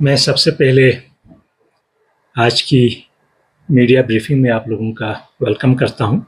मैं सबसे पहले आज की मीडिया ब्रीफिंग में आप लोगों का वेलकम करता हूं।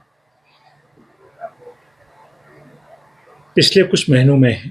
पिछले कुछ महीनों में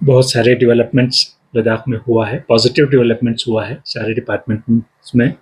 बहुत सारे डेवलपमेंट्स लद्दाख में हुआ है, पॉजिटिव डेवलपमेंट्स हुआ है सारे डिपार्टमेंट्स में।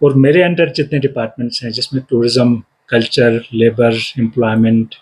और मेरे अंडर जितने डिपार्टमेंट्स हैं जिसमें tourism, culture, labour, employment,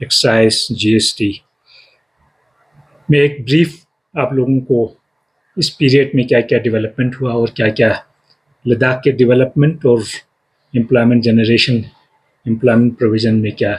excise, GST, मैं एक ब्रीफ आप लोगों को इस पीरियड में क्या क्या डेवलपमेंट हुआ और क्या क्या लद्दाख के डेवलपमेंट और एम्प्लॉयमेंट जनरेशन, एम्प्लॉयमेंट प्रोविजन में क्या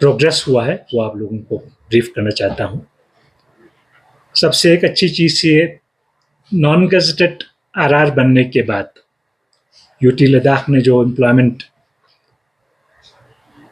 प्रोग्रेस हुआ है वो आप लोगों को ब्रीफ करना चाहता हूँ। सबसे एक अच्छी चीज़ ये नॉन गजेटेड आरआर बनने के बाद यूटी लद्दाख ने जो एम्प्लॉयमेंट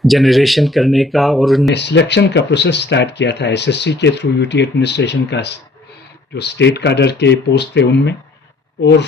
जनरेशन करने का और उन्हें सिलेक्शन का प्रोसेस स्टार्ट किया था एसएससी के थ्रू यूटी एडमिनिस्ट्रेशन का, जो स्टेट काडर के पोस्ट थे उनमें, और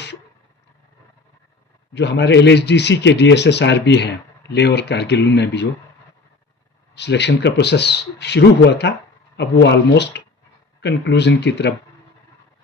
जो हमारे एलएचडीसी के डीएसएसआर भी हैं लेह और कारगिल में भी जो सिलेक्शन का प्रोसेस शुरू हुआ था, अब वो ऑलमोस्ट कंक्लूजन की तरफ,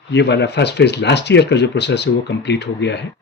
ये वाला फर्स्ट फेज लास्ट ईयर का जो प्रोसेस है वो कंप्लीट हो गया है।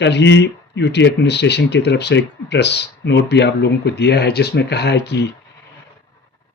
कल ही यूटी एडमिनिस्ट्रेशन की तरफ से एक प्रेस नोट भी आप लोगों को दिया है जिसमें कहा है कि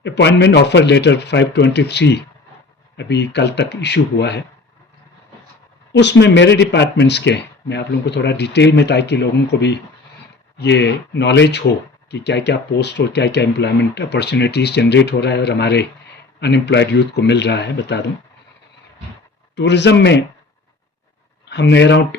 अपॉइंटमेंट ऑफर लेटर 523 अभी कल तक इशू हुआ है। उसमें मेरे डिपार्टमेंट्स के, मैं आप लोगों को थोड़ा डिटेल में, ताकि लोगों को भी ये नॉलेज हो कि क्या क्या पोस्ट और क्या क्या एम्प्लॉयमेंट अपॉर्चुनिटीज़ जनरेट हो रहा है और हमारे अनएम्प्लॉयड यूथ को मिल रहा है, बता दूं। टूरिज्म में हमने अराउंड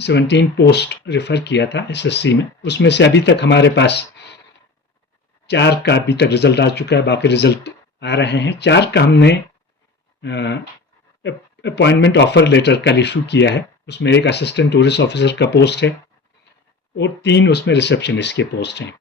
17 पोस्ट रेफर किया था एसएससी में, उसमें से अभी तक हमारे पास 4 का अभी तक रिजल्ट आ चुका है, बाकी रिजल्ट आ रहे हैं। 4 का हमने अपॉइंटमेंट ऑफर लेटर कल इशू किया है। उसमें एक असिस्टेंट टूरिस्ट ऑफिसर का पोस्ट है और 3 उसमें रिसेप्शनिस्ट के पोस्ट हैं।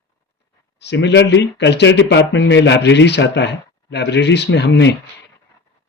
सिमिलरली कल्चर डिपार्टमेंट में लाइब्रेरीज आता है, लाइब्रेरीज में हमने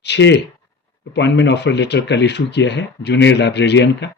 6 अपॉइंटमेंट ऑफर लेटर कल इशू किया है जूनियर लाइब्रेरियन का।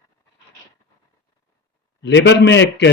लेबर में एक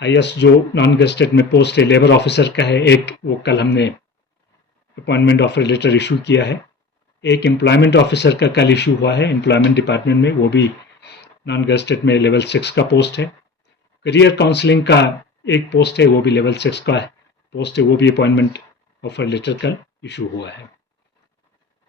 हाईएस्ट जो नॉन गेस्टेड में पोस्ट है लेबर ऑफिसर का है, एक वो कल हमने अपॉइंटमेंट ऑफर लेटर इशू किया है। एक एम्प्लॉयमेंट ऑफिसर का कल इशू हुआ है एम्प्लॉयमेंट डिपार्टमेंट में, वो भी नॉन गेस्टेड में लेवल 6 का पोस्ट है। करियर काउंसलिंग का एक पोस्ट है, वो भी लेवल 6 का पोस्ट है, वो भी अपॉइंटमेंट ऑफर लेटर कल इशू हुआ है।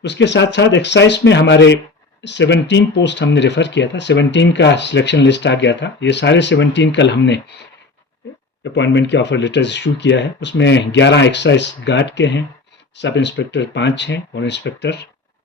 उसके साथ साथ एक्साइज में हमारे 17 पोस्ट हमने रेफर किया था, 17 का सिलेक्शन लिस्ट आ गया था। ये सारे 17 कल हमने अपॉइंटमेंट के ऑफर लेटर इशू किया है। उसमें 11 एक्साइज गार्ड के हैं, सब इंस्पेक्टर 5 हैं और इंस्पेक्टर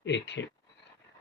1 है।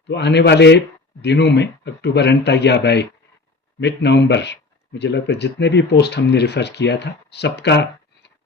तो आने वाले दिनों में अक्टूबर एंड तक या बाय मिड नवंबर, मुझे लगता है जितने भी पोस्ट हमने रेफर किया था सबका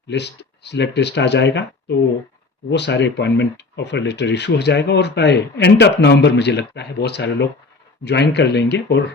लिस्ट सिलेक्ट लिस्ट आ जाएगा, तो वो सारे अपॉइंटमेंट ऑफर लेटर इशू हो जाएगा और बाय एंड ऑफ नवंबर मुझे लगता है बहुत सारे लोग ज्वाइन कर लेंगे और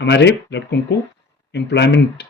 हमारे लड़कों को एम्प्लॉयमेंट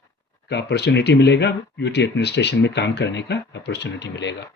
का अपॉर्चुनिटी मिलेगा, यूटी एडमिनिस्ट्रेशन में काम करने का अपॉर्चुनिटी मिलेगा।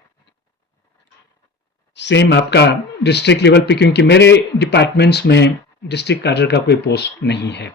सेम आपका डिस्ट्रिक्ट लेवल पे, क्योंकि मेरे डिपार्टमेंट्स में डिस्ट्रिक्ट काडर का कोई पोस्ट नहीं है,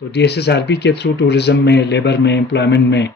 तो डीएसएसआरबी के थ्रू टूरिज्म में, लेबर में, एम्प्लॉयमेंट में,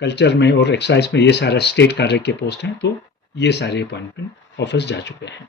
कल्चर में और एक्साइज में ये सारा स्टेट काडर के पोस्ट हैं, तो ये सारे अपॉइंटमेंट ऑफर्स जा चुके हैं।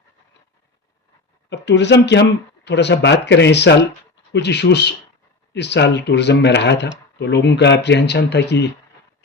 अब टूरिज्म की हम थोड़ा सा बात करें। इस साल कुछ इश्यूज इस साल टूरिज्म में रहा था, तो लोगों का अप्रीहेंशन था कि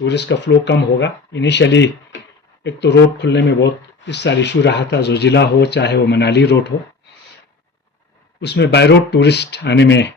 टूरिस्ट का फ्लो कम होगा। इनिशियली एक तो रोड खुलने में बहुत इस साल इशू रहा था, जोजिला हो चाहे वो मनाली रोड हो, उसमें बाय रोड टूरिस्ट आने में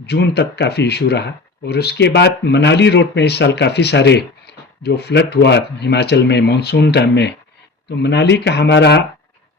जून तक काफ़ी इशू रहा। और उसके बाद मनाली रोड में इस साल काफ़ी सारे जो फ्लड हुआ हिमाचल में मानसून टाइम में, तो मनाली का हमारा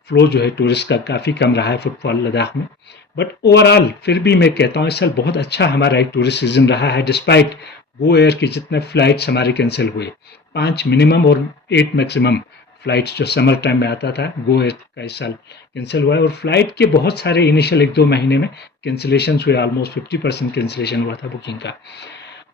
फ्लो जो है टूरिस्ट का काफ़ी कम रहा है फुटफॉल लद्दाख में। बट ओवरऑल फिर भी मैं कहता हूँ इस साल बहुत अच्छा हमारा एक टूरिस्ट सीजन रहा है, डिस्पाइट गो एयर के जितने फ्लाइट्स हमारे कैंसिल हुए, 5 मिनिमम और 8 मैक्सिमम फ्लाइट्स जो समर टाइम में आता था, गो एयर का इस साल कैंसिल हुआ है। और फ्लाइट के बहुत सारे इनिशियल 1-2 महीने में कैंसिलेशन हुए, ऑलमोस्ट 50% कैंसिलेशन हुआ था बुकिंग का।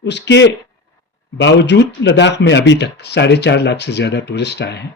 उसके बावजूद लद्दाख में अभी तक 4.5 लाख से ज़्यादा टूरिस्ट आए हैं,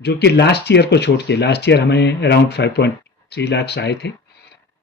जो कि लास्ट ईयर को छोड़ के, लास्ट ईयर हमें अराउंड 5.3 लाख आए थे।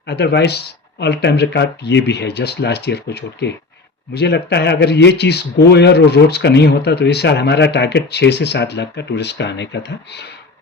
अदरवाइज ऑल टाइम रिकॉर्ड ये भी है जस्ट लास्ट ईयर को छोड़ के। मुझे लगता है अगर ये चीज़ गो एयर और रोड्स का नहीं होता तो इस साल हमारा टारगेट 6 से 7 लाख का टूरिस्ट का आने का था।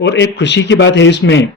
और एक खुशी की बात है इसमें,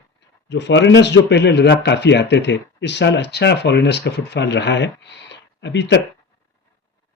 जो फॉरेनर्स जो पहले लद्दाख काफ़ी आते थे, इस साल अच्छा फॉरेनर्स का फुटफॉल रहा है। अभी तक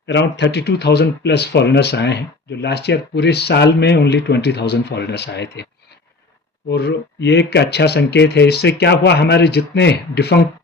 अराउंड 32,000 प्लस फॉरेनर्स आए हैं, जो लास्ट ईयर पूरे साल में ओनली 20,000 फॉरेनर्स आए थे। और ये एक अच्छा संकेत है। इससे क्या हुआ, हमारे जितने डिफंक्ट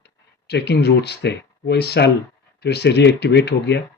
ट्रैकिंग रूट्स थे वो इस साल फिर से रीएक्टिवेट हो गया।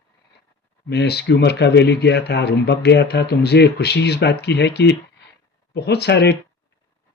मैं स्क्यूमरका वैली गया था, रुम्बक गया था, तो मुझे खुशी इस बात की है कि बहुत सारे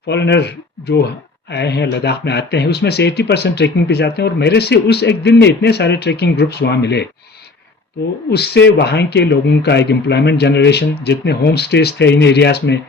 फॉरेनर जो आए हैं लद्दाख में आते हैं, उसमें से 80% ट्रैकिंग पे जाते हैं। और मेरे से उस एक दिन में इतने सारे ट्रैकिंग ग्रुप्स वहाँ मिले, तो उससे वहाँ के लोगों का एक एम्प्लॉयमेंट जनरेशन, जितने होम स्टेज थे इन एरियाज़ में,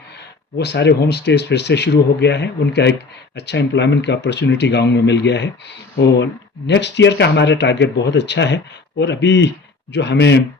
वो सारे होम स्टेज फिर से शुरू हो गया है। उनका एक अच्छा एम्प्लॉयमेंट का अपॉर्चुनिटी गाँव में मिल गया है। और नेक्स्ट ईयर का हमारा टारगेट बहुत अच्छा है। और अभी जो हमें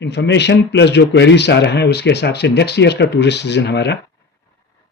इंफॉर्मेशन प्लस जो क्वेरीज आ रहा है उसके हिसाब से नेक्स्ट ईयर का टूरिस्ट सीजन हमारा,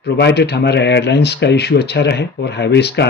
प्रोवाइडेड हमारा एयरलाइंस का इशू अच्छा रहे और हाईवेज का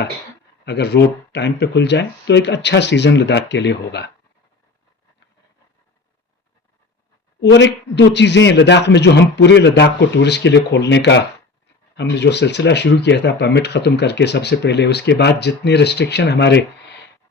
अगर रोड टाइम पे खुल जाए, तो एक अच्छा सीजन लद्दाख के लिए होगा। और एक दो चीज़ें लद्दाख में, जो हम पूरे लद्दाख को टूरिस्ट के लिए खोलने का हमने जो सिलसिला शुरू किया था परमिट ख़त्म करके सबसे पहले, उसके बाद जितने रिस्ट्रिक्शन हमारे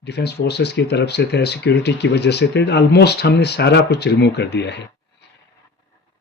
डिफेंस फोर्सेस की तरफ से थे, सिक्योरिटी की वजह से थे, ऑलमोस्ट हमने सारा कुछ रिमूव कर दिया है।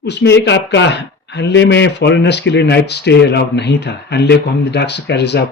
उसमें एक आपका हनले में फॉरेनर्स के लिए नाइट स्टे अलाउड नहीं था। हनले को हमने dark sky reserve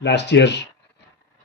last year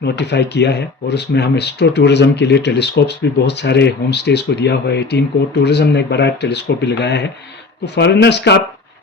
notify किया है, और उसमें हम एस्ट्रो टूरिज्म के लिए टेलीस्कोप्स भी बहुत सारे होम स्टेज को दिया हुआ है। 18 को टूरिज्म ने एक बड़ा टेलीस्कोप भी लगाया है। तो फॉरेनर्स का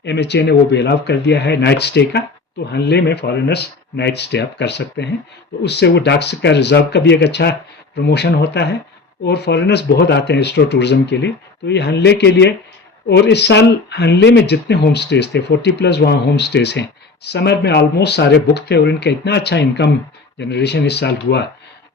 MHA ने वो भी अलाउ कर दिया है नाइट स्टे का, तो हनले में फॉरेनर्स नाइट स्टे आप कर सकते हैं। तो उससे वो डार्क स्काई रिजर्व का भी एक अच्छा प्रमोशन होता है, और फॉरेनर्स बहुत आते हैं एस्ट्रो टूरिज्म के लिए। तो ये हनले के लिए, और इस साल हनले में जितने होम स्टेज थे 40 प्लस वहाँ होम स्टेज हैं, समर में ऑलमोस्ट सारे बुक थे, और इनका इतना अच्छा इनकम जनरेशन इस साल हुआ।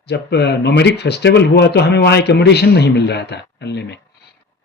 जब नोमैडिक फेस्टिवल हुआ तो हमें वहाँ एकोमोडेशन नहीं मिल रहा था हनले में।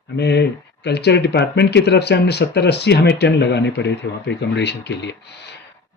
हमें कल्चर डिपार्टमेंट की तरफ से हमने 70-80 हमें टेंट लगाने पड़े थे वहाँ पे एकोमोडेशन के लिए।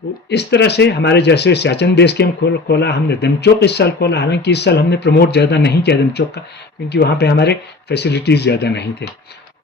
तो इस तरह से हमारे जैसे सियाचिन बेस कैंप खोला हमने, दमचौक इस साल खोला। हालांकि इस साल हमने प्रमोट ज़्यादा नहीं किया दमचौक का, क्योंकि वहाँ पे हमारे फैसिलिटीज़ ज़्यादा नहीं थे।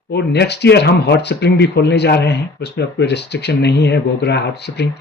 और नेक्स्ट ईयर हम हॉट स्प्रिंग भी खोलने जा रहे हैं, उसमें अब कोई रिस्ट्रिक्शन नहीं है, गोगरा हॉट स्प्रिंग।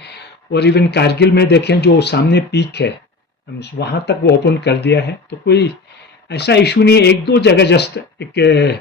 और इवन कारगिल में देखें, जो सामने पीक है, हम वहाँ तक वो ओपन कर दिया है। तो कोई ऐसा इशू नहीं है। एक दो जगह जस्ट एक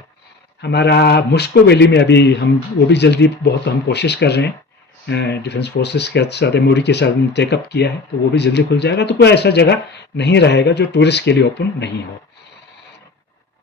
हमारा मुश्को वैली में अभी हम वो भी जल्दी बहुत हम कोशिश कर रहे हैं, डिफेंस फोर्सेस के साथ MOD के साथ टेकअप किया है, तो वो भी जल्दी खुल जाएगा। तो कोई ऐसा जगह नहीं रहेगा जो टूरिस्ट के लिए ओपन नहीं हो।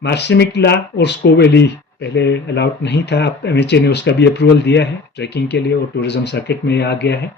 मार्सिमिकला और स्को वैली पहले अलाउड नहीं था, अब MHA ने उसका भी अप्रूवल दिया है ट्रैकिंग के लिए, और टूरिज्म सर्किट में आ गया है।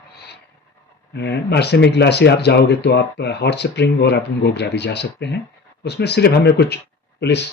मार्सिमिकला से आप जाओगे तो आप हॉट स्प्रिंग और आप गोगरा भी जा सकते हैं। उसमें सिर्फ हमें कुछ पुलिस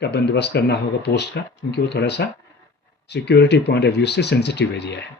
का बंदोबस्त करना होगा पोस्ट का, क्योंकि वो थोड़ा सा सिक्योरिटी पॉइंट ऑफ व्यू से सेंसिटिव एरिया है।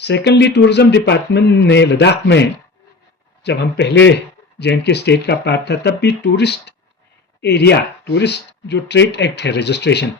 सेकेंडली, टूरिज्म डिपार्टमेंट ने लद्दाख में, जब हम पहले J&K स्टेट का पार्ट था, तब भी टूरिस्ट एरिया, टूरिस्ट जो ट्रेड एक्ट है रजिस्ट्रेशन,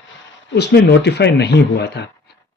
उसमें नोटिफाई नहीं हुआ था।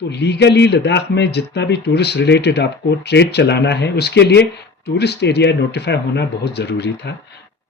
तो लीगली लद्दाख में जितना भी टूरिस्ट रिलेटेड आपको ट्रेड चलाना है, उसके लिए टूरिस्ट एरिया नोटिफाई होना बहुत ज़रूरी था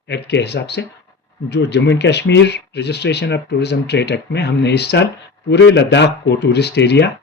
एक्ट के हिसाब से। जो Jammu and Kashmir registration of tourism trade act में हमने इस साल पूरे लद्दाख को टूरिस्ट एरिया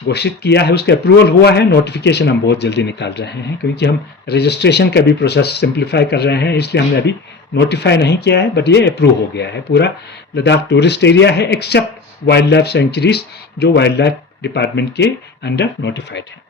घोषित किया है, उसका अप्रूवल हुआ है। नोटिफिकेशन हम बहुत जल्दी निकाल रहे हैं, क्योंकि हम रजिस्ट्रेशन का भी प्रोसेस सिंप्लीफाई कर रहे हैं, इसलिए हमने अभी नोटिफाई नहीं किया है, बट ये अप्रूव हो गया है। पूरा लद्दाख टूरिस्ट एरिया है, एक्सेप्ट वाइल्ड लाइफ सेंचुरीज जो वाइल्ड लाइफ डिपार्टमेंट के अंडर नोटिफाइड है।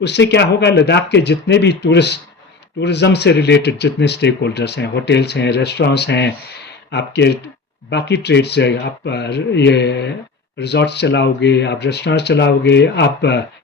उससे क्या होगा, लद्दाख के जितने भी टूरिज्म से रिलेटेड जितने स्टेक होल्डर्स हैं, होटल्स हैं, रेस्टोरेंट्स हैं, आपके बाकी ट्रेड्स है, आप ये रिजॉर्ट्स चलाओगे, आप रेस्टोरेंट्स चलाओगे, आप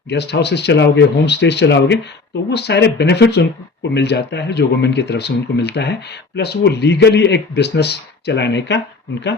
गेस्ट हाउसेस चलाओगे, होम स्टेज चलाओगे, तो वो सारे बेनिफिट्स उनको मिल जाता है जो गवर्नमेंट की तरफ से उनको मिलता है। प्लस वो लीगली एक बिजनेस चलाने का उनका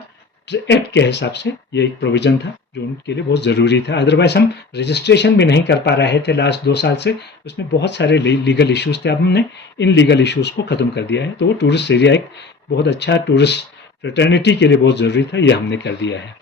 एक्ट के हिसाब से ये एक प्रोविजन था जो उनके लिए बहुत ज़रूरी था। अदरवाइज हम रजिस्ट्रेशन भी नहीं कर पा रहे थे लास्ट 2 साल से, उसमें बहुत सारे लीगल इश्यूज थे। अब हमने इन लीगल इश्यूज को ख़त्म कर दिया है, तो वो टूरिस्ट एरिया एक बहुत अच्छा टूरिस्ट फ्रेटर्निटी के लिए बहुत ज़रूरी था, ये हमने कर दिया है।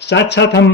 साथ साथ हम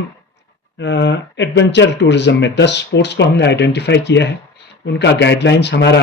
एडवेंचर टूरिज्म में 10 स्पोर्ट्स को हमने आइडेंटिफाई किया है। उनका गाइडलाइंस हमारा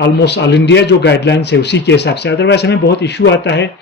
ऑलमोस्ट ऑल इंडिया जो गाइडलाइंस है उसी के हिसाब से। अदरवाइज हमें बहुत इशू आता है,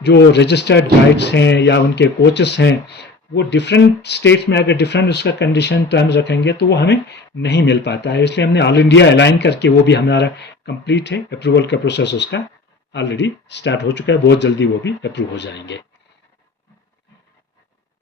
जो रजिस्टर्ड गाइड्स हैं या उनके कोचेस हैं, वो डिफरेंट स्टेट्स में अगर डिफरेंट उसका कंडीशन टर्म्स रखेंगे तो वो हमें नहीं मिल पाता है। इसलिए हमने ऑल इंडिया अलाइन करके वो भी हमारा कंप्लीट है, अप्रूवल का प्रोसेस उसका ऑलरेडी स्टार्ट हो चुका है, बहुत जल्दी वो भी अप्रूव हो जाएंगे।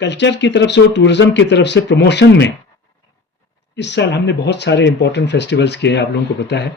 कल्चर की तरफ से और टूरिज्म की तरफ से प्रमोशन में इस साल हमने बहुत सारे इंपॉर्टेंट फेस्टिवल्स किए हैं, आप लोगों को पता है।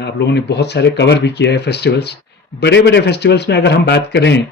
आप लोगों ने बहुत सारे कवर भी किया है फेस्टिवल्स। बड़े बड़े फेस्टिवल्स में अगर हम बात करें,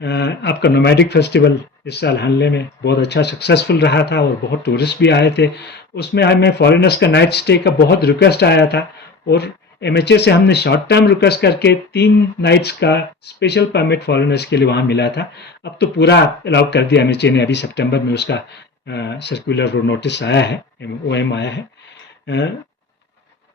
आपका नोमैडिक फेस्टिवल इस साल हल्ले में बहुत अच्छा सक्सेसफुल रहा था और बहुत टूरिस्ट भी आए थे। उसमें हमें फॉरेनर्स का नाइट स्टे का बहुत रिक्वेस्ट आया था और एमएचए से हमने शॉर्ट टर्म रिक्वेस्ट करके 3 नाइट्स का स्पेशल परमिट फॉरेनर्स के लिए वहाँ मिला था। अब तो पूरा अलाउ कर दिया एमएचए ने, अभी सितंबर में उसका सर्कुलर नोटिस आया है, ओएम आया है।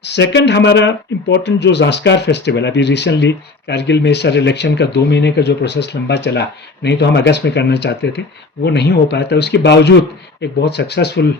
सेकंड हमारा इम्पोर्टेंट जो ज़ास्कार फेस्टिवल, अभी रिसेंटली कारगिल में सर इलेक्शन का 2 महीने का जो प्रोसेस लंबा चला, नहीं तो हम अगस्त में करना चाहते थे, वो नहीं हो पाया था। उसके बावजूद एक बहुत सक्सेसफुल,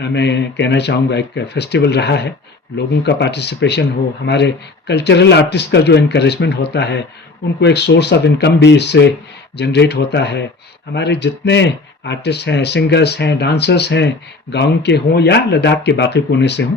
मैं कहना चाहूँगा, एक फेस्टिवल रहा है। लोगों का पार्टिसिपेशन हो, हमारे कल्चरल आर्टिस्ट का जो इनकरेजमेंट होता है, उनको एक सोर्स ऑफ इनकम भी इससे जनरेट होता है। हमारे जितने आर्टिस्ट हैं, सिंगर्स हैं, डांसर्स हैं, गाँव के हों या लद्दाख के बाकी कोने से हों,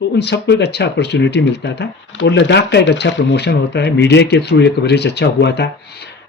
तो उन सबको एक अच्छा अपॉर्चुनिटी मिलता था और लद्दाख का एक अच्छा प्रमोशन होता है। मीडिया के थ्रू ये कवरेज अच्छा हुआ था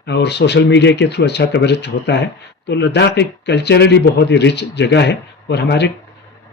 और सोशल मीडिया के थ्रू अच्छा कवरेज होता है। तो लद्दाख एक कल्चरली बहुत ही रिच जगह है और हमारे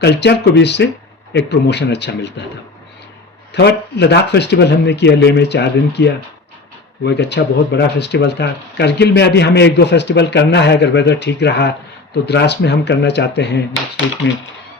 कल्चर को भी इससे एक प्रमोशन अच्छा मिलता था। थर्ड, लद्दाख फेस्टिवल हमने किया, लेह में 4 दिन किया। वो एक अच्छा बहुत बड़ा फेस्टिवल था। कारगिल में अभी हमें 1-2 फेस्टिवल करना है, अगर वेदर ठीक रहा तो द्रास में हम करना चाहते हैं नेक्स्ट वीक में,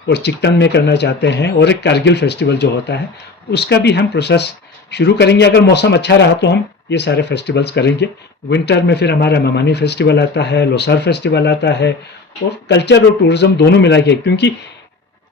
और चिकटन में करना चाहते हैं, और एक कारगिल फेस्टिवल जो होता है उसका भी हम प्रोसेस शुरू करेंगे। अगर मौसम अच्छा रहा तो हम ये सारे फेस्टिवल्स करेंगे। विंटर में फिर हमारा ममानी फेस्टिवल आता है, लोसार फेस्टिवल आता है, और कल्चर और टूरिज्म दोनों मिला के, क्योंकि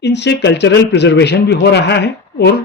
इनसे कल्चरल प्रिजर्वेशन भी हो रहा है और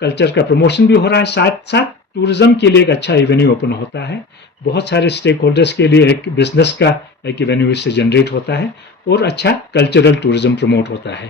कल्चर का प्रमोशन भी हो रहा है, साथ साथ टूरिज्म के लिए एक अच्छा एवेन्यू ओपन होता है। बहुत सारे स्टेक होल्डर्स के लिए एक बिजनेस का एक एवेन्यू इससे जनरेट होता है और अच्छा कल्चरल टूरिज्म प्रमोट होता है।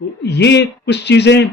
तो ये कुछ चीज़ें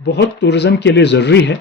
बहुत टूरिज्म के लिए ज़रूरी है।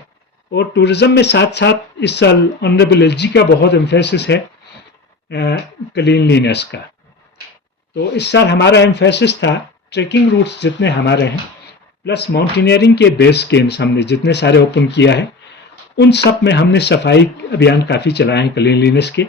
और टूरिज्म में साथ साथ इस साल ऑनरेबल एलजी का बहुत एम्फेसिस है क्लीनलीनेस का। तो इस साल हमारा एम्फेसिस था ट्रेकिंग रूट्स जितने हमारे हैं, प्लस माउंटेनियरिंग के बेस कैंप्स हमने जितने सारे ओपन किया है, उन सब में हमने सफाई अभियान काफ़ी चलाए हैं क्लीनलीनेस के।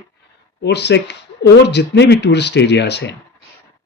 और जितने भी टूरिस्ट एरियाज हैं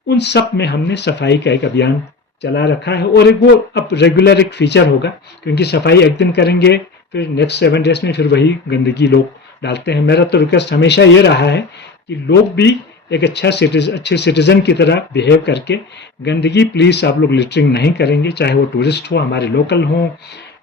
उन सब में हमने सफाई का एक अभियान चला रखा है। और एक वो अब रेगुलर एक फीचर होगा, क्योंकि सफाई एक दिन करेंगे फिर नेक्स्ट 7 डेज में फिर वही गंदगी लोग डालते हैं। मेरा तो रिक्वेस्ट हमेशा ये रहा है कि लोग भी एक अच्छे सिटीजन की तरह बिहेव करके, गंदगी प्लीज़ आप लोग लिटरिंग नहीं करेंगे, चाहे वो टूरिस्ट हो, हमारे लोकल हों,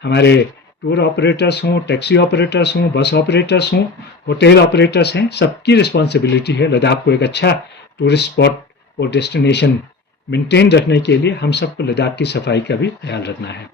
हमारे टूर ऑपरेटर्स हों, टैक्सी ऑपरेटर्स हों, बस ऑपरेटर्स हों, होटल ऑपरेटर्स हैं, सबकी रिस्पॉन्सिबिलिटी है लद्दाख को एक अच्छा टूरिस्ट स्पॉट और डेस्टिनेशन मेंटेन रखने के लिए। हम सबको लद्दाख की सफाई का भी ख्याल रखना है।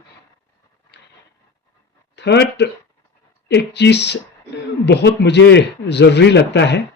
थर्ड, एक चीज़ बहुत मुझे ज़रूरी लगता है,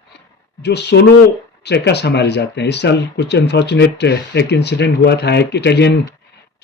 जो सोलो ट्रैकर्स हमारे जाते हैं। इस साल कुछ अनफॉर्चुनेट एक इंसिडेंट हुआ था, एक इटालियन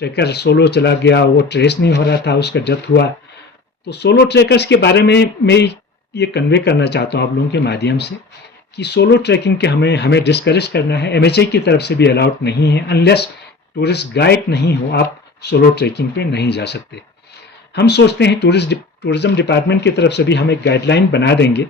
ट्रैकर सोलो चला गया, वो ट्रेस नहीं हो रहा था, उसका डेथ हुआ। तो सोलो ट्रैकर्स के बारे में मैं ये कन्वे करना चाहता हूँ आप लोगों के माध्यम से कि सोलो ट्रैकिंग के हमें डिस्करेज करना है। एमएचए की तरफ से भी अलाउड नहीं है, अनलेस टूरिस्ट गाइड नहीं हो आप सोलो ट्रैकिंग पे नहीं जा सकते। हम सोचते हैं टूरिज्म डिपार्टमेंट की तरफ से भी हम एक गाइडलाइन बना देंगे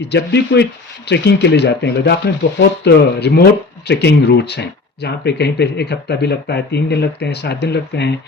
कि जब भी कोई ट्रैकिंग के लिए जाते हैं, लद्दाख में बहुत रिमोट ट्रैकिंग रूट्स हैं जहाँ पे कहीं पे 1 हफ्ता भी लगता है, 3 दिन लगते हैं, 7 दिन लगते हैं।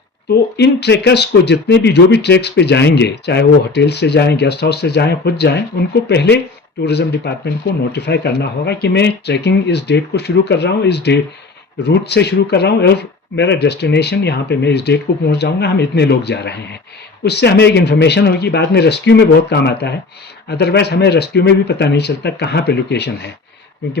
तो इन ट्रैकर्स को जितने भी जो भी ट्रैक्स पे जाएंगे, चाहे वो होटल से जाएं, गेस्ट हाउस से जाएं, खुद जाएं, उनको पहले टूरिज्म डिपार्टमेंट को नोटिफाई करना होगा कि मैं ट्रैकिंग इस डेट को शुरू कर रहा हूँ, इस डेट रूट से शुरू कर रहा हूँ और मेरा डेस्टिनेशन यहाँ पे मैं इस डेट को पहुँच जाऊँगा, हम इतने लोग जा रहे हैं। उससे हमें एक इन्फॉर्मेशन होगी, बाद में रेस्क्यू में बहुत काम आता है। अदरवाइज हमें रेस्क्यू में भी पता नहीं चलता कहाँ पे लोकेशन है, क्योंकि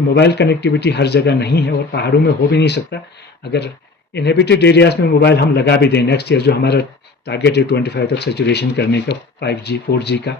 मोबाइल कनेक्टिविटी हर जगह नहीं है और पहाड़ों में हो भी नहीं सकता। अगर इनहेबिटेड एरियाज में मोबाइल हम लगा भी दें, नेक्स्ट ईयर जो हमारा टारगेट है 25 तक सेचुरेशन करने का 5G 4G का,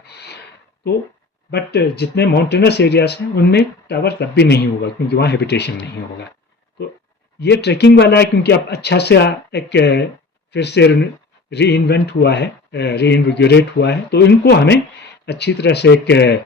तो बट जितने माउंटेनस एरियाज हैं उनमें टावर तब भी नहीं होगा क्योंकि वहाँ हैबिटेशन नहीं होगा। तो ये ट्रैकिंग वाला है, क्योंकि अब अच्छा से एक फिर से री इन्वेंट हुआ है, री इन्विगोरेट हुआ है, तो इनको हमें अच्छी तरह से एक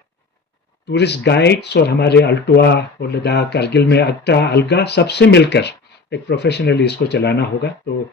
टूरिस्ट गाइड्स और हमारे अल्टोआ और लद्दाख, कारगिल में अक्टा, अलगा सबसे मिलकर एक प्रोफेशनली इसको चलाना होगा। तो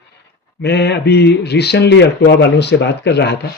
मैं अभी रिसेंटली अल्टोआ वालों से बात कर रहा था,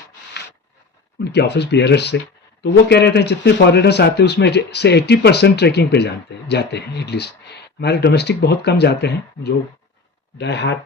उनके ऑफिस बियरर्स से, तो वो कह रहे थे जितने फॉरेनर्स आते हैं उसमें से 80% ट्रैकिंग पे जाते हैं एटलीस्ट। हमारे डोमेस्टिक बहुत कम जाते हैं, जो डाई हार्ट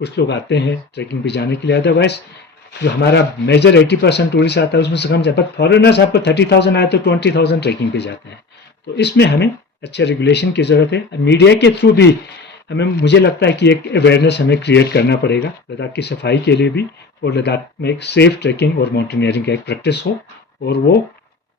कुछ लोग आते हैं ट्रैकिंग पे जाने के लिए, अदरवाइज जो हमारा मेजर 80% टूरिस्ट आता है उसमें से कम जाता है। बट फॉरेनर्स आपको 30,000 आए तो 20,000 ट्रैकिंग पे जाते हैं। तो इसमें हमें अच्छे रेगुलेशन की ज़रूरत है। मीडिया के थ्रू भी हमें, मुझे लगता है कि एक अवेयरनेस हमें क्रिएट करना पड़ेगा लद्दाख की सफाई के लिए भी, और लद्दाख में एक सेफ ट्रैकिंग और माउंटेनियरिंग का एक प्रैक्टिस हो, और वो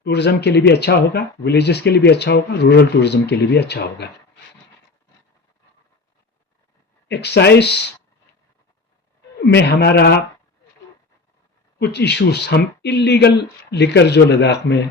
टूरिज्म के लिए भी अच्छा होगा, विलेजेस के लिए भी अच्छा होगा, रूरल टूरिज्म के लिए भी अच्छा होगा। एक्साइज में हमारा कुछ इश्यूज, हम इलीगल लिकर जो लद्दाख में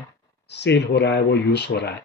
सेल हो रहा है, वो यूज़ हो रहा है,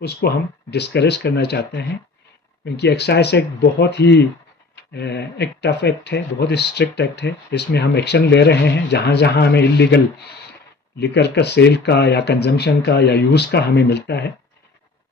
उसको हम डिस्करेज करना चाहते हैं, क्योंकि एक्साइज एक बहुत ही एक टफ एक्ट है, बहुत ही स्ट्रिक्ट एक्ट है। इसमें हम एक्शन ले रहे हैं जहाँ जहाँ हमें इलीगल लिकर का सेल का या कंजम्पशन का या यूज़ का हमें मिलता है।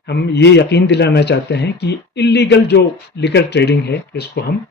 हम ये यकीन दिलाना चाहते हैं कि इलीगल जो लिकर ट्रेडिंग है, इसको हम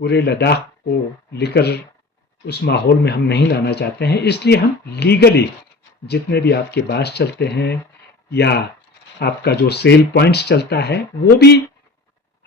पूरे लद्दाख को लिकर उस माहौल में हम नहीं लाना चाहते हैं। इसलिए हम लीगली जितने भी आपके बास चलते हैं या आपका जो सेल पॉइंट्स चलता है, वो भी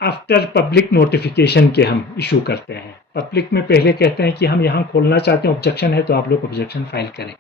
आफ्टर पब्लिक नोटिफिकेशन के हम इशू करते हैं। पब्लिक में पहले कहते हैं कि हम यहाँ खोलना चाहते हैं, ऑब्जेक्शन है तो आप लोग ऑब्जेक्शन फाइल करें।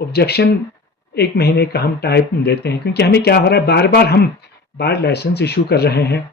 ऑब्जेक्शन 1 महीने का हम टाइम देते हैं, क्योंकि हमें क्या हो रहा है, बार बार हम बार लाइसेंस इशू कर रहे हैं,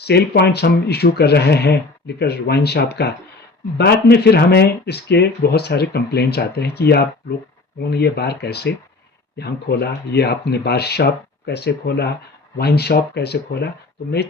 सेल पॉइंट्स हम इशू कर रहे हैं लिकर वाइन शॉप का, बाद में फिर हमें इसके बहुत सारे कंप्लेंट्स आते हैं कि आप लोग ये बार कैसे यहाँ खोला, ये आपने बार शॉप कैसे खोला, वाइन शॉप कैसे खोला। तो मैं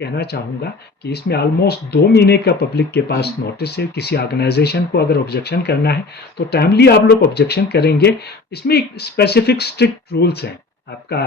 कहना चाहूँगा कि इसमें ऑलमोस्ट 2 महीने का पब्लिक के पास नोटिस है। किसी ऑर्गेनाइजेशन को अगर ऑब्जेक्शन करना है तो टाइमली आप लोग ऑब्जेक्शन करेंगे। इसमें एक स्पेसिफिक स्ट्रिक्ट रूल्स हैं। आपका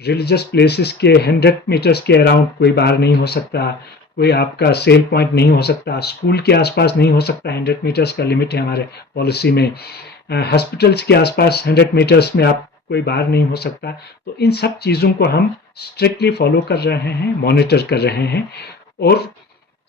रिलीजियस प्लेसेस के 100 मीटर्स के अराउंड कोई बार नहीं हो सकता, कोई आपका सेल पॉइंट नहीं हो सकता, स्कूल के आसपास नहीं हो सकता, 100 मीटर्स का लिमिट है हमारे पॉलिसी में, हॉस्पिटल्स के आसपास 100 मीटर्स में आप कोई बार नहीं हो सकता। तो इन सब चीज़ों को हम स्ट्रिक्टली फॉलो कर रहे हैं, मॉनिटर कर रहे हैं। और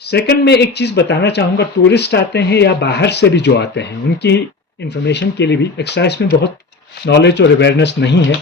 सेकंड में एक चीज़ बताना चाहूँगा, टूरिस्ट आते हैं या बाहर से भी जो आते हैं, उनकी इंफॉर्मेशन के लिए भी एक्साइज में बहुत नॉलेज और अवेयरनेस नहीं है।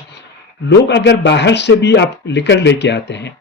लोग अगर बाहर से भी आप लिकर लेके आते हैं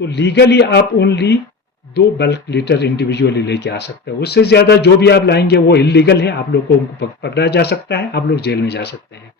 तो लीगली आप ओनली 2 बल्क लीटर इंडिविजुअली लेके आ सकते हैं। उससे ज़्यादा जो भी आप लाएंगे वो इलीगल है, आप लोग को पकड़ा जा सकता है, आप लोग जेल में जा सकते हैं।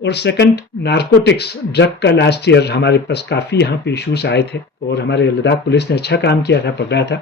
और सेकंड, नारकोटिक्स ड्रग का लास्ट ईयर हमारे पास काफ़ी यहाँ पे इश्यूज आए थे और हमारे लद्दाख पुलिस ने अच्छा काम किया था, पकड़ा था।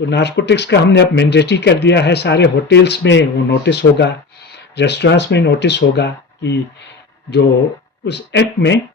तो नारकोटिक्स का हमने अब मैंडेटरी कर दिया है। सारे होटल्स में वो नोटिस होगा, रेस्टोरेंट्स में नोटिस होगा कि जो उस एक्ट में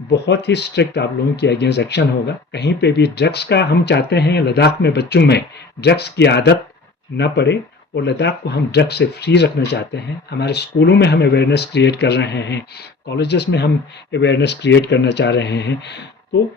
बहुत ही स्ट्रिक्ट आप लोगों के अगेंस्ट एक्शन होगा। कहीं पे भी ड्रग्स का, हम चाहते हैं लद्दाख में बच्चों में ड्रग्स की आदत न पड़े और लद्दाख को हम ड्रग्स से फ्री रखना चाहते हैं। हमारे स्कूलों में हम अवेयरनेस क्रिएट कर रहे हैं, कॉलेजेस में हम अवेयरनेस क्रिएट करना चाह रहे हैं। तो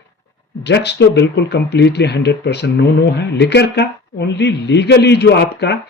ड्रग्स तो बिल्कुल कंप्लीटली 100% नो है। लिकर का ओनली लीगली जो आपका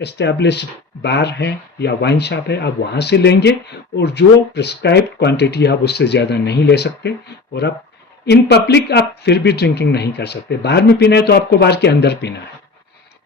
एस्टैब्लिश्ड बार है या वाइन शॉप है, आप वहाँ से लेंगे और जो प्रिस्क्राइब्ड क्वांटिटी आप उससे ज़्यादा नहीं ले सकते। और आप इन पब्लिक आप फिर भी ड्रिंकिंग नहीं कर सकते। बार में पीना है तो आपको बार के अंदर पीना है।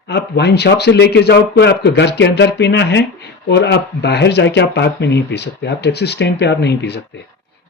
आप वाइन शॉप से लेके जाओ, कोई आपको घर के अंदर पीना है, और आप बाहर जाके आप पार्क में नहीं पी सकते, आप टैक्सी स्टैंड पे आप नहीं पी सकते,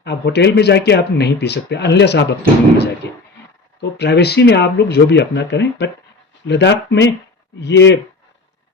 आप होटल में जाके आप नहीं पी सकते अनलेस आप अपने रूम में जाके। तो प्राइवेसी में आप लोग जो भी अपना करें। बट लद्दाख में ये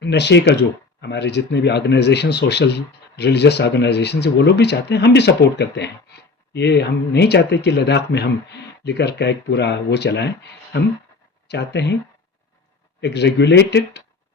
नशे का जो हमारे जितने भी ऑर्गेनाइजेशन, सोशल रिलीजियस ऑर्गेनाइजेशन है, वो लोग भी चाहते हैं, हम भी सपोर्ट करते हैं। ये हम नहीं चाहते कि लद्दाख में हम लिकर का एक पूरा वो चलाएं। हम चाहते हैं एक रेगुलेटेड,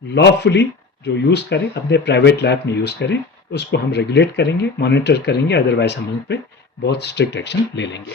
लॉफुली जो यूज़ करें, अपने प्राइवेट लैब में यूज़ करें, उसको हम रेगुलेट करेंगे, मॉनिटर करेंगे, अदरवाइज हम उन पर बहुत स्ट्रिक्ट एक्शन ले लेंगे।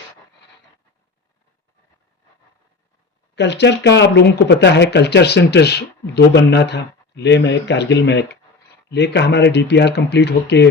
कल्चर का आप लोगों को पता है, कल्चर सेंटर 2 बनना था, लेह में एक, कारगिल में एक। लेह का हमारा DPR कंप्लीट होके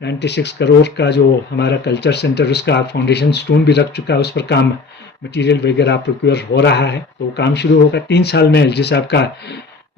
96 करोड़ का जो हमारा कल्चर सेंटर, उसका फाउंडेशन स्टोन भी रख चुका है, उस पर काम, मटेरियल वगैरह प्रोक्योर हो रहा है। तो काम शुरू होगा 3 साल में। LG साहब का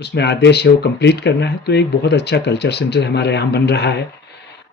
उसमें आदेश है वो कंप्लीट करना है। तो एक बहुत अच्छा कल्चर सेंटर हमारे यहाँ बन रहा है।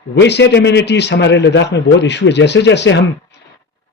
वे सेट एमिनिटीज़ हमारे लद्दाख में बहुत इशू है। जैसे जैसे हम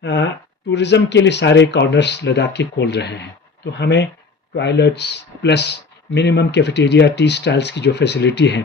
टूरिज़्म के लिए सारे कॉर्नर्स लद्दाख के खोल रहे हैं, तो हमें toilets plus minimum cafeteria, tea stalls की जो फैसिलिटी है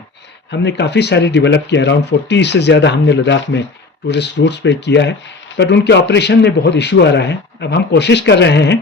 हमने काफ़ी सारी डेवलप किया। अराउंड 40 से ज़्यादा हमने लद्दाख में टूरिस्ट रूट्स पे किया है, बट उनके ऑपरेशन में बहुत इशू आ रहा है। अब हम कोशिश कर रहे हैं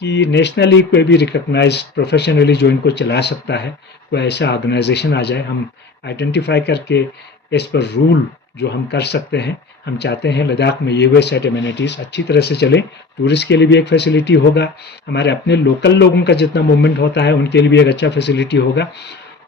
कि नेशनली कोई भी रिकग्नाइज प्रोफेशनली जो इनको चला सकता है, कोई ऐसा ऑर्गेनाइजेशन आ जाए, हम आइडेंटिफाई करके एज पर रूल जो हम कर सकते हैं। हम चाहते हैं लद्दाख में ये वे सेट एमिनिटीज़ अच्छी तरह से चले, टूरिस्ट के लिए भी एक फैसिलिटी होगा, हमारे अपने लोकल लोगों का जितना मूवमेंट होता है उनके लिए भी एक अच्छा फैसिलिटी होगा,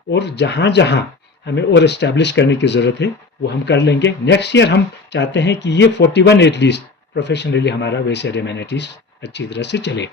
और जहाँ जहाँ हमें और इस्टेब्लिश करने की ज़रूरत है वो हम कर लेंगे। नेक्स्ट ईयर हम चाहते हैं कि ये 41 एटलीस्ट प्रोफेशनली हमारा वे सेट एमिनिटीज़ अच्छी तरह से चले।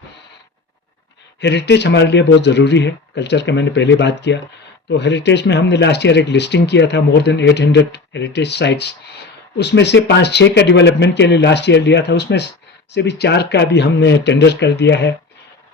हेरिटेज हमारे लिए बहुत ज़रूरी है। कल्चर का मैंने पहले बात किया, तो हेरिटेज में हमने लास्ट ईयर एक लिस्टिंग किया था, मोर देन 800 हेरिटेज साइट्स। उसमें से 5-6 का डेवलपमेंट के लिए लास्ट ईयर लिया था, उसमें से भी 4 का भी हमने टेंडर कर दिया है।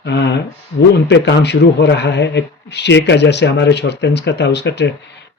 वो उन पे काम शुरू हो रहा है। एक 6 का जैसे हमारे छोरतंज का था, उसका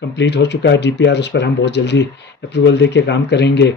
कंप्लीट हो चुका है डीपीआर, उस पर हम बहुत जल्दी अप्रूवल दे के काम करेंगे।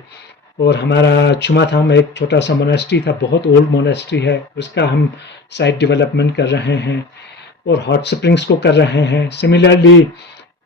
और हमारा छुमाथाम में एक छोटा सा मोनेस्ट्री था, बहुत ओल्ड मोनेस्ट्री है, उसका हम साइट डेवलपमेंट कर रहे हैं, और हॉट स्प्रिंग्स को कर रहे हैं। सिमिलरली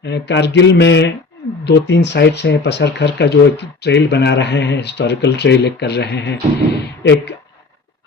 कारगिल में 2-3 साइट्स हैं, पसरखर का जो एक ट्रेल बना रहे हैं, हिस्टोरिकल ट्रेल एक कर रहे हैं। एक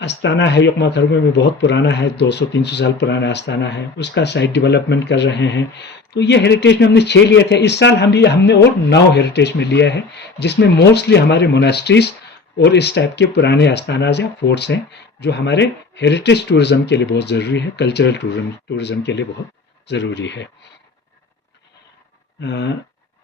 आस्थाना है यकमा खरमे में, बहुत पुराना है, 200-300 साल पुराना आस्थाना है, उसका साइट डेवलपमेंट कर रहे हैं। तो ये हेरिटेज में हमने 6 लिए थे, इस साल हमने और 9 हेरिटेज में लिया है, जिसमें मोस्टली हमारे मोनास्ट्रीज और इस टाइप के पुराने आस्थानाज या फोर्ट्स हैं, जो हमारे हेरिटेज टूरिज्म के लिए बहुत ज़रूरी है, कल्चरल टूरिज्म के लिए बहुत ज़रूरी है।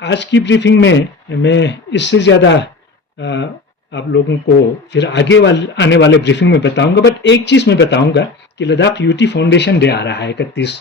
आज की ब्रीफिंग में मैं इससे ज़्यादा आप लोगों को फिर आगे आने वाले ब्रीफिंग में बताऊंगा, बट एक चीज़ मैं बताऊंगा कि लद्दाख यूटी फाउंडेशन डे आ रहा है 31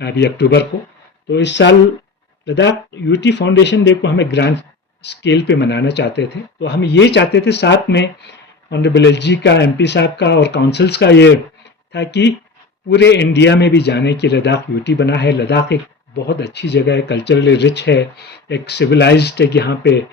अभी अक्टूबर को। तो इस साल लद्दाख यूटी फाउंडेशन डे को हमें ग्रैंड स्केल पे मनाना चाहते थे। तो हम ये चाहते थे, साथ में ऑनरेबल एलजी का, एमपी साहब का और काउंसिल्स का ये था कि पूरे इंडिया में भी जाने की लद्दाख यूटी बना है। लद्दाख एक बहुत अच्छी जगह है, कल्चरली रिच है, एक सिविलाइज्ड है, यहाँ पे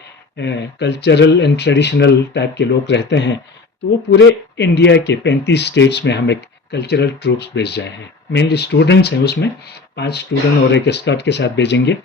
कल्चरल एंड ट्रेडिशनल टाइप के लोग रहते हैं। तो वो पूरे इंडिया के 35 स्टेट्स में हम एक कल्चरल ट्रूप्स भेज रहे हैं। मेनली स्टूडेंट्स हैं, उसमें 5 स्टूडेंट और एक स्काउट के साथ भेजेंगे।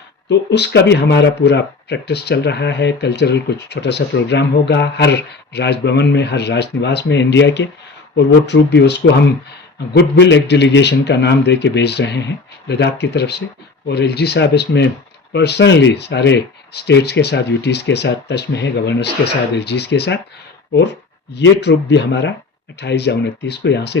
तो उसका भी हमारा पूरा प्रैक्टिस चल रहा है। कल्चरल कुछ छोटा सा प्रोग्राम होगा हर राजभवन में, हर राजनिवास में इंडिया के, और वो ट्रूप भी उसको हम गुडविल एक डेलीगेशन का नाम दे के भेज रहे हैं लद्दाख की तरफ से। और एलजी साहब इसमें पर्सनली सारे स्टेट्स के साथ, यूटीज़ के साथ टच में है, गवर्नर्स के साथ, एलजीज के साथ। और ये ट्रूप भी हमारा 28 या 29 को यहाँ से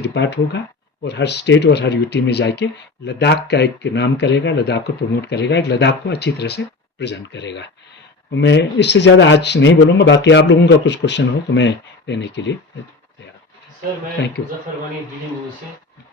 डिपार्ट होगा और हर स्टेट और हर यूटी में जाके लद्दाख का एक नाम करेगा, लद्दाख को प्रमोट करेगा, एक लद्दाख को अच्छी तरह से प्रेजेंट करेगा। तो मैं इससे ज़्यादा आज नहीं बोलूँगा, बाकी आप लोगों का कुछ क्वेश्चन हो तो मैं लेने के लिए तैयार। सर, मैं थैंक यू। मुजफ्फरवानी दिल्ली न्यूज़ से।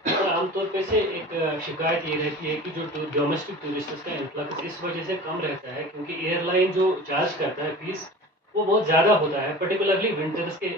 तो आमतौर पे से एक शिकायत ये रहती है कि जो डोमेस्टिक टूरिस्ट्स का इन्फ्लक्स इस वजह से कम रहता है क्योंकि एयरलाइन जो चार्ज करता है फीस वो बहुत ज़्यादा होता है, पर्टिकुलरली विंटर्स के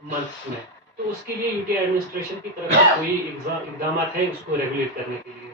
मंथ्स में। तो उसके लिए यूटी एडमिनिस्ट्रेशन की तरफ से कोई इकदाम है उसको रेगुलेट करने के लिए?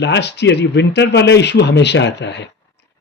लास्ट ईयर ये विंटर वाला इशू हमेशा आता है।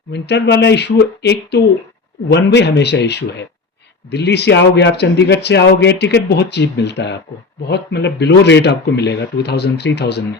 विंटर वाला इशू एक तो वन वे हमेशा इशू है। दिल्ली से आओगे आप, चंडीगढ़ से आओगे, टिकट बहुत चीप मिलता है आपको, बहुत मतलब बिलो रेट आपको मिलेगा 2000-3000 में।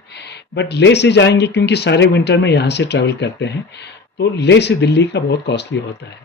बट ले से जाएंगे क्योंकि सारे विंटर में यहाँ से ट्रैवल करते हैं, तो ले से दिल्ली का बहुत कॉस्टली होता है।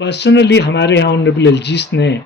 पर्सनली हमारे यहाँ ऑनरेबल एलजीस ने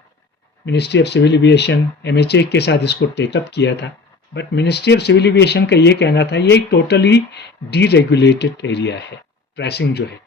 ministry of civil aviation, MHA के साथ इसको टेकअप किया था, but ministry of civil aviation का ये कहना था ये एक टोटली डीरेगुलेटेड एरिया है, प्राइसिंग जो है।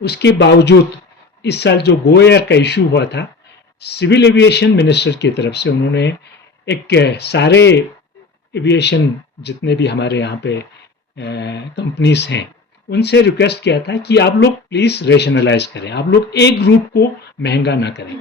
उसके बावजूद इस साल जो गो एयर का इशू हुआ था, सिविल एविएशन मिनिस्टर की तरफ से उन्होंने एक सारे एविएशन जितने भी हमारे यहाँ पे कंपनीज हैं उनसे रिक्वेस्ट किया था कि आप लोग प्लीज़ रेशनलाइज करें, आप लोग एक रूट को महंगा ना करें।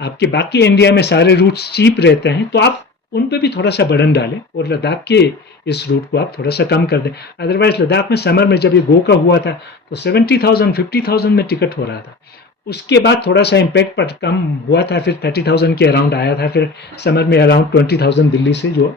आपके बाकी इंडिया में सारे रूट्स चीप रहते हैं, तो आप उन पे भी थोड़ा सा बर्डन डालें और लद्दाख के इस रूट को आप थोड़ा सा कम कर दें। अदरवाइज लद्दाख में समर में जब ये गो का हुआ था तो 70,000 50,000 में टिकट हो रहा था। उसके बाद थोड़ा सा इम्पैक्ट पर कम हुआ था, फिर 30,000 के अराउंड आया था, फिर समर में अराउंड 20,000 दिल्ली से जो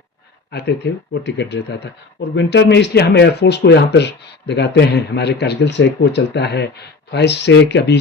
आते थे वो टिकट रहता था। और विंटर में इसलिए हम एयरफोर्स को यहाँ पर लगाते हैं, हमारे कारगिल से एक वो चलता है, ख्वाहिश से एक अभी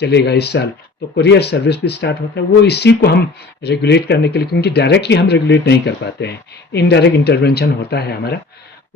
चलेगा इस साल, तो कुरियर सर्विस भी स्टार्ट होता है। वो इसी को हम रेगुलेट करने के लिए, क्योंकि डायरेक्टली हम रेगुलेट नहीं कर पाते हैं, इनडायरेक्ट इंटरवेंशन होता है हमारा।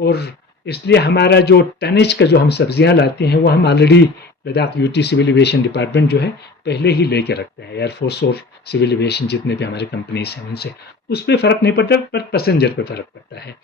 और इसलिए हमारा जो टनेज का जो हम सब्जियां लाते हैं वो हम already Ladakh UT civil aviation department जो है पहले ही लेके रखते हैं। एयरफोर्स और सिविल एविएशन जितने भी हमारे कंपनीज हैं उनसे उस पर फ़र्क नहीं पड़ता, पर पैसेंजर पे फ़र्क पड़ता है।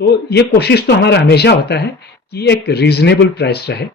तो ये कोशिश तो हमारा हमेशा होता है कि एक रीजनेबल प्राइस रहे,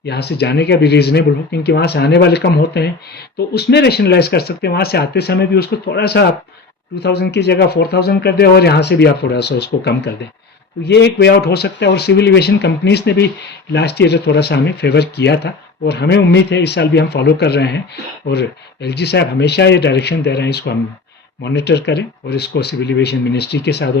यहाँ से जाने का भी रीजनेबल हो, क्योंकि वहाँ से आने वाले कम होते हैं तो उसमें रेशनलाइज कर सकते हैं। वहाँ से आते समय भी उसको थोड़ा सा आप 2000 की जगह 4000 कर दें और यहाँ से भी आप थोड़ा सा उसको कम कर दें, तो ये एक वे आउट हो सकता है। और सिविल एविएशन कंपनीज ने भी लास्ट ईयर थोड़ा सा हमें फेवर किया था और हमें उम्मीद है इस साल भी हम फॉलो कर रहे हैं। और एलजी साहब हमेशा ये डायरेक्शन दे रहे हैं, इसको हम मॉनिटर करें और इसको सिविल एविएशन मिनिस्ट्री के साथ हो,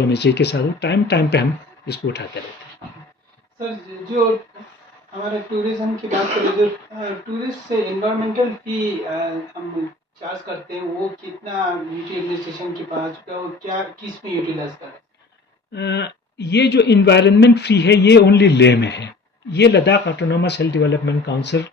एमएचए के साथ हो, टाइम टाइम पे हम इसको उठाते रहते हैं। सर, जो हमारे टूरिज्म की बात करें, जो टूरिस्ट से एनवायरमेंटल फी हम चार्ज करते हैं, वो कितना यूटी एडमिनिस्ट्रेशन के पास चुका, वो क्या किस में यूटिलाइज करें? ये जो इन्वायरमेंट फी है ये ओनली ले में है। ये लद्दाख ऑटोनोमस हिल डेवलपमेंट काउंसिल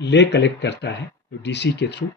ले कलेक्ट करता है, जो डीसी के थ्रू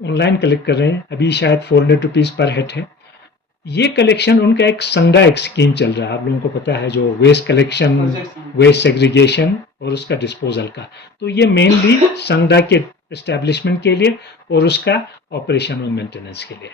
ऑनलाइन कलेक्ट कर रहे हैं। अभी शायद 400 रुपीज़ पर हेड है। ये कलेक्शन उनका एक संगडा एक स्कीम चल रहा है, आप लोगों को पता है, जो वेस्ट कलेक्शन, वेस्ट सेग्रीगेशन और उसका डिस्पोजल का। तो ये मेनली संगडा के एस्टेब्लिशमेंट के लिए और उसका ऑपरेशन और मेंटेनेंस के लिए।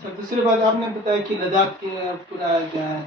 सर, दूसरी बात आपने बताया कि लद्दाख के पूरा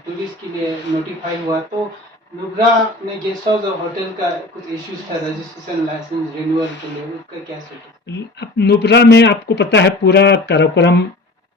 टूरिस्ट के लिए नोटिफाई हुआ, तो नुब्रा में गेस्ट हाउस और होटल का कुछ इश्यूज था रजिस्ट्रेशन लाइसेंस रिन्यूअल के लिए, उसका क्या स्टेटस? नुब्रा में आपको पता है पूरा काराकोरम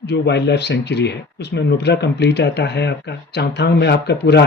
जो वाइल्ड लाइफ सेंचुरी है उसमें नुब्रा कंप्लीट आता है आपका। चांगथांग में आपका पूरा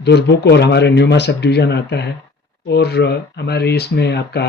दुर्बुक और हमारे न्यूमा सब डिवीजन आता है, और हमारे इसमें आपका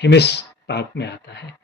हिमिस पार्क में आता है।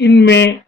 इनमें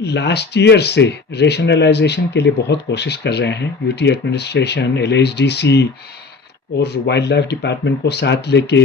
लास्ट ईयर से रेशनलाइजेशन के लिए बहुत कोशिश कर रहे हैं यूटी एडमिनिस्ट्रेशन, एलएचडीसी और वाइल्ड लाइफ डिपार्टमेंट को साथ लेके।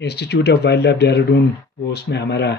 Institute of wild life Dehradun वो उसमें हमारा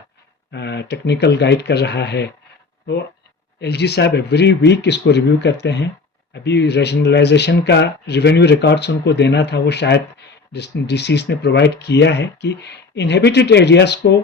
टेक्निकल गाइड कर रहा है। तो एलजी साहब एवरी वीक इसको रिव्यू करते हैं। अभी रेशनलाइजेशन का रिवेन्यू रिकॉर्ड्स उनको देना था, वो शायद डीसीस ने प्रोवाइड किया है कि इनहेबिटेड एरियाज को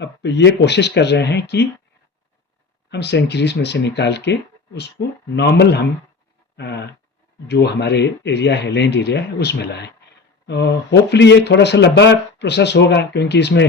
अब ये कोशिश कर रहे हैं कि हम सेंचुरीज में से निकाल के उसको नॉर्मल हम जो हमारे एरिया है, लैंड एरिया है, उसमें लाएं। होपफुली ये थोड़ा सा लंबा प्रोसेस होगा, क्योंकि इसमें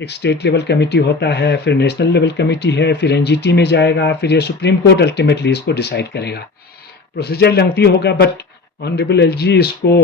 एक स्टेट लेवल कमेटी होता है, फिर नेशनल लेवल कमेटी है, फिर एनजीटी में जाएगा, फिर ये सुप्रीम कोर्ट अल्टीमेटली इसको डिसाइड करेगा। प्रोसीजर लेंथी होगा, बट ऑनरेबल एलजी इसको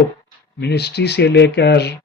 मिनिस्ट्री से लेकर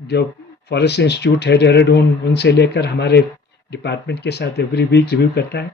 जो फॉरेस्ट इंस्टीट्यूट है देहरादून उनसे लेकर हमारे डिपार्टमेंट के साथ एवरी वीक रिव्यू करता है।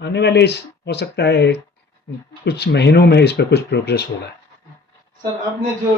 आने वाले हो सकता है कुछ महीनों में इस पर कुछ प्रोग्रेस होगा। सर, आपने जो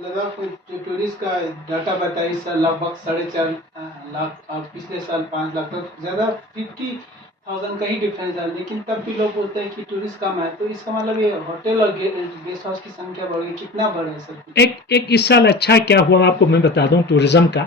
लद्दाख जो टूरिस्ट का डाटा बताया, इस साल लगभग 4.5 लाख और पिछले साल 5 लाख, तो ज़्यादा 50,000 का ही डिफरेंस है। लेकिन तब भी लोग बोलते हैं कि टूरिस्ट कम है, तो इसका मतलब ये होटल और गेस्ट हाउस की संख्या बढ़ गई, कितना बढ़ा है सर? एक इस साल अच्छा क्या हुआ आपको मैं बता दूं टूरिज्म का।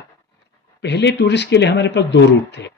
पहले टूरिस्ट के लिए हमारे पास 2 रूट थे,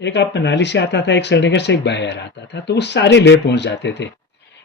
एक आप मनाली से आता था, एक श्रीनगर से एक बाय एयर आता था, तो वो सारे ले पहुंच जाते थे।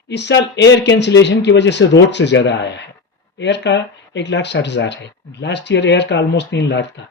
इस साल एयर कैंसिलेशन की वजह से रोड से ज़्यादा आया है। एयर का 1,60,000 है, लास्ट ईयर एयर का ऑलमोस्ट 3 लाख था,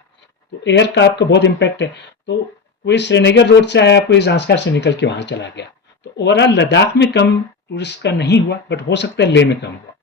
तो एयर का आपका बहुत इम्पैक्ट है। तो कोई श्रीनगर रोड से आया, कोई ज़ांस्कर से निकल के वहाँ चला गया। तो ओवरऑल लद्दाख में कम टूरिस्ट का नहीं हुआ, बट हो सकता है लेह में कम हुआ,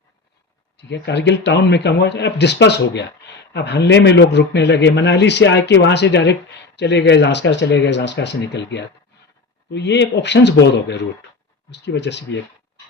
ठीक है, कारगिल टाउन में कम हुआ, अब डिस्पर्स हो गया। अब हल्ले में लोग रुकने लगे, मनाली से आके वहाँ से डायरेक्ट चले गए, ज़ांस्कर चले गए, ज़ांस्कर से निकल गया। तो ये ऑप्शंस बहुत हो गए रूट, उसकी वजह से भी एक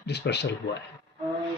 डिस्पर्सल हुआ है।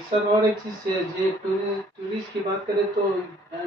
सर, और एक चीज़, ये टूरिस्ट की बात करें तो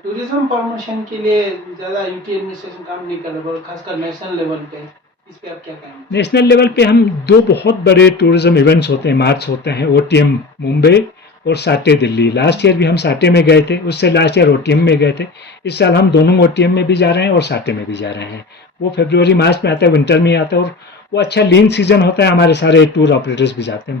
टूरिज्म प्रमोशन के लिए ज़्यादा यूटी एडमिनिस्ट्रेशन काम नहीं कर रहा, और खासकर नेशनल लेवल पे, इस पर आप क्या कहेंगे? नेशनल लेवल पे हम 2 बहुत बड़े टूरिज्म इवेंट्स होते हैं, मार्च होते हैं, ओटीएम मुंबई और साटे दिल्ली। लास्ट ईयर भी हम साटे में गए थे, उससे लास्ट ईयर ओटीएम में गए थे। इस साल हम दोनों ओटीएम में भी जा रहे हैं और साटे में भी जा रहे हैं। वो फरवरी मार्च में आता है, विंटर में आता है, और वो अच्छा लीन सीजन होता है। हमारे सारे टूर ऑपरेटर्स भी जाते हैं,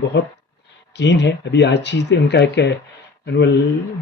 बहुत कीन है। अभी आज ही उनका एक एनुअल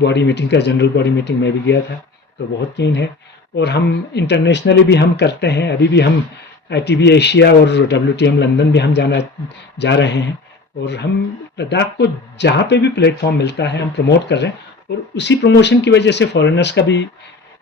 बॉडी मीटिंग का, जनरल बॉडी मीटिंग में भी गया था, तो बहुत कीन है। और हम इंटरनेशनली भी हम करते हैं, अभी भी हम ITB एशिया और WTM लंदन भी हम जा रहे हैं। और हम लद्दाख को जहाँ पे भी प्लेटफॉर्म मिलता है हम प्रमोट कर रहे हैं, और उसी प्रमोशन की वजह से फॉरेनर्स का भी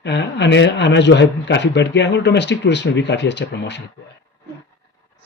आना जो है काफ़ी बढ़ गया है, और डोमेस्टिक टूरिस्ट में भी काफ़ी अच्छा प्रमोशन हुआ है।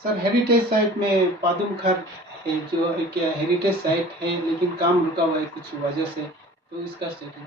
सर हेरिटेज साइट में पादुमखर है जो एक हेरिटेज साइट है, लेकिन काम रुका हुआ है कुछ वजह से, तो इसका स्टेटस?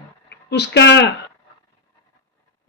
उसका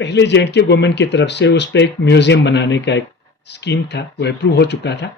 पहले जे.एंड.के गवर्नमेंट की तरफ से उस पर एक म्यूजियम बनाने का एक स्कीम था, वो अप्रूव हो चुका था।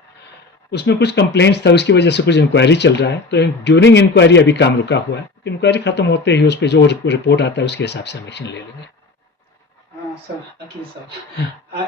उसमें कुछ कंप्लेंट्स था, उसकी वजह से कुछ इंक्वायरी चल रहा है, तो ड्यूरिंग इंक्वायरी अभी काम रुका हुआ है। इंक्वायरी खत्म होते ही उस पर जो रिपोर्ट आता है उसके हिसाब से हम एक्शन ले लेंगे। सर अखिल सर,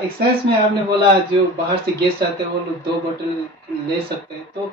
एक्साइज में आपने बोला जो बाहर से गेस्ट आते हैं वो लोग 2 बोतल ले सकते हैं, तो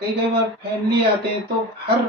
कई बार फैमिली आते हैं तो हर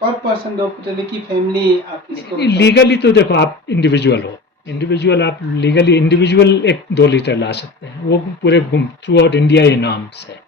पर पर्सन 2 बोतल की फैमिली आप इसको लीगली तो देखो आप इंडिविजुअल हो, इंडिविजुअल आप लीगली इंडिविजुअल 1-2 लीटर ला सकते हैं, वो पूरे थ्रू आउट इंडिया ये नॉर्म्स है।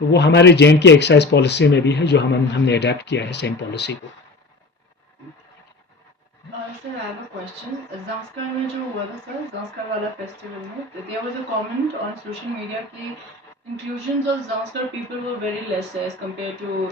तो वो हमारे जे.एंड.के एक्साइज पॉलिसी में भी है, जो हमने अडेप्ट किया है सेम पॉलिसी को। Sir I have a question. Zanskar में जो हुआ था सर, ज़ांस्कर वाला फेस्टिवल में, there was a comment on social media कि inclusions of Zanskar people were very less as compare to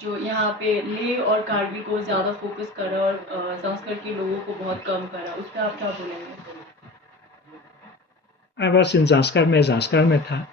जो यहाँ पे ले और कारगिल को ज़्यादा फोकस करा और ज़ांस्कर के लोगों को बहुत कम करा, उस पर आप क्या बोलेंगे? आई वॉज इन ज़ांस्कर में था,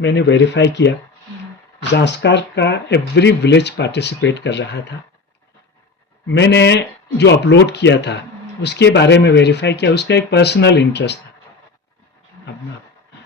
मैंने वेरीफाई किया, ज़ांस्कर का एवरी विलेज पार्टिसिपेट कर रहा था। मैंने जो अपलोड किया था उसके बारे में वेरीफाई किया, उसका एक पर्सनल इंटरेस्ट था।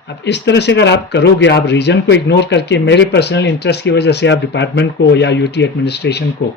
अब इस तरह से अगर आप करोगे, आप रीजन को इग्नोर करके मेरे पर्सनल इंटरेस्ट की वजह से आप डिपार्टमेंट को या यूटी एडमिनिस्ट्रेशन को,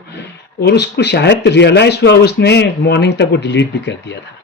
और उसको शायद रियलाइज हुआ, उसने मॉर्निंग तक वो डिलीट भी कर दिया था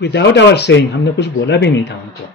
विदाउट आवर सेइंग, हमने कुछ बोला भी नहीं था उनको।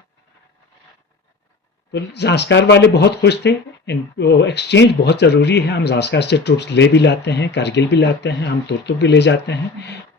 तो ज़ांस्कर वाले बहुत खुश थे। एक्सचेंज बहुत ज़रूरी है, हम ज़ांस्कर से ट्रूप्स ले भी लाते हैं, कारगिल भी लाते हैं, हम तुर्तुक भी ले जाते हैं,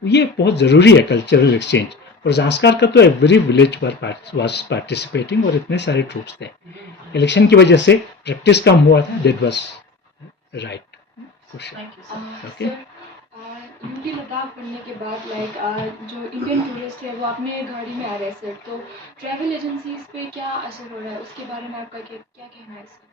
ये बहुत ज़रूरी है कल्चरल एक्सचेंज। और ज़ांस्कर का तो एवरी विलेज वाज पार्टिसिपेटिंग, और इतने सारे ट्रूप्स थे। इलेक्शन की वजह से प्रैक्टिस कम हुआ था, that was right question. Okay, UT Ladakh बनने के बाद जो इंडियन टूरिस्ट है वो अपने गाड़ी में आ रहे हैं सर, तो ट्रैवल एजेंसीज पे क्या असर हो रहा है, उसके बारे में आपका क्या कहना है सर?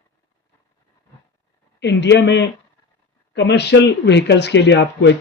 इंडिया में कमर्शियल व्हीकल्स के लिए आपको एक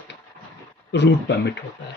रूट परमिट होता है,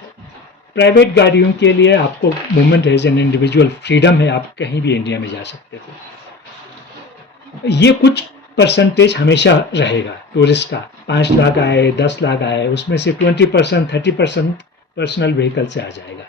प्राइवेट गाड़ियों के लिए आपको movement as an individual freedom है, आप कहीं भी इंडिया में जा सकते हो। ये कुछ परसेंटेज हमेशा रहेगा टूरिस्ट का, 5 लाख आए 10 लाख आए, उसमें से 20% 30% पर्सनल व्हीकल से आ जाएगा।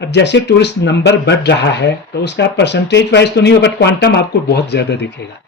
अब जैसे टूरिस्ट नंबर बढ़ रहा है तो उसका परसेंटेज वाइज तो नहीं होगा, बट क्वांटम आपको बहुत ज़्यादा दिखेगा।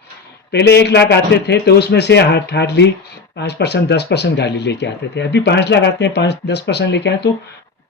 पहले 1 लाख आते थे तो उसमें से हार्डली 5% 10% गाड़ी लेके आते थे, अभी 5 लाख आते हैं, 5-10% लेके आए, तो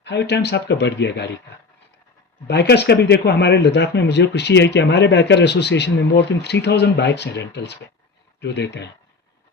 5 टाइम्स आपका बढ़ गया गाड़ी का। बाइकर्स का भी देखो, हमारे लद्दाख में मुझे खुशी है कि हमारे बाइकर एसोसिएशन में मोर देन 3000 बाइक्स हैं रेंटल्स पे जो देते हैं।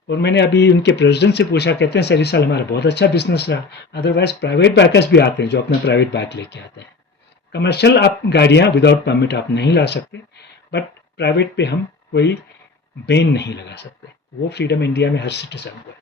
और मैंने अभी उनके प्रेसिडेंट से पूछा, कहते हैं सर इस साल हमारा बहुत अच्छा बिजनेस रहा। अदरवाइज प्राइवेट बाइकर्स भी आते हैं जो अपना प्राइवेट बाइक लेके आते हैं। कमर्शियल आप गाड़ियाँ विदाउट परमिट आप नहीं ला सकते, बट प्राइवेट पे हम कोई बैन नहीं लगा सकते, वो फ्रीडम इंडिया में हर सिटीजन को है।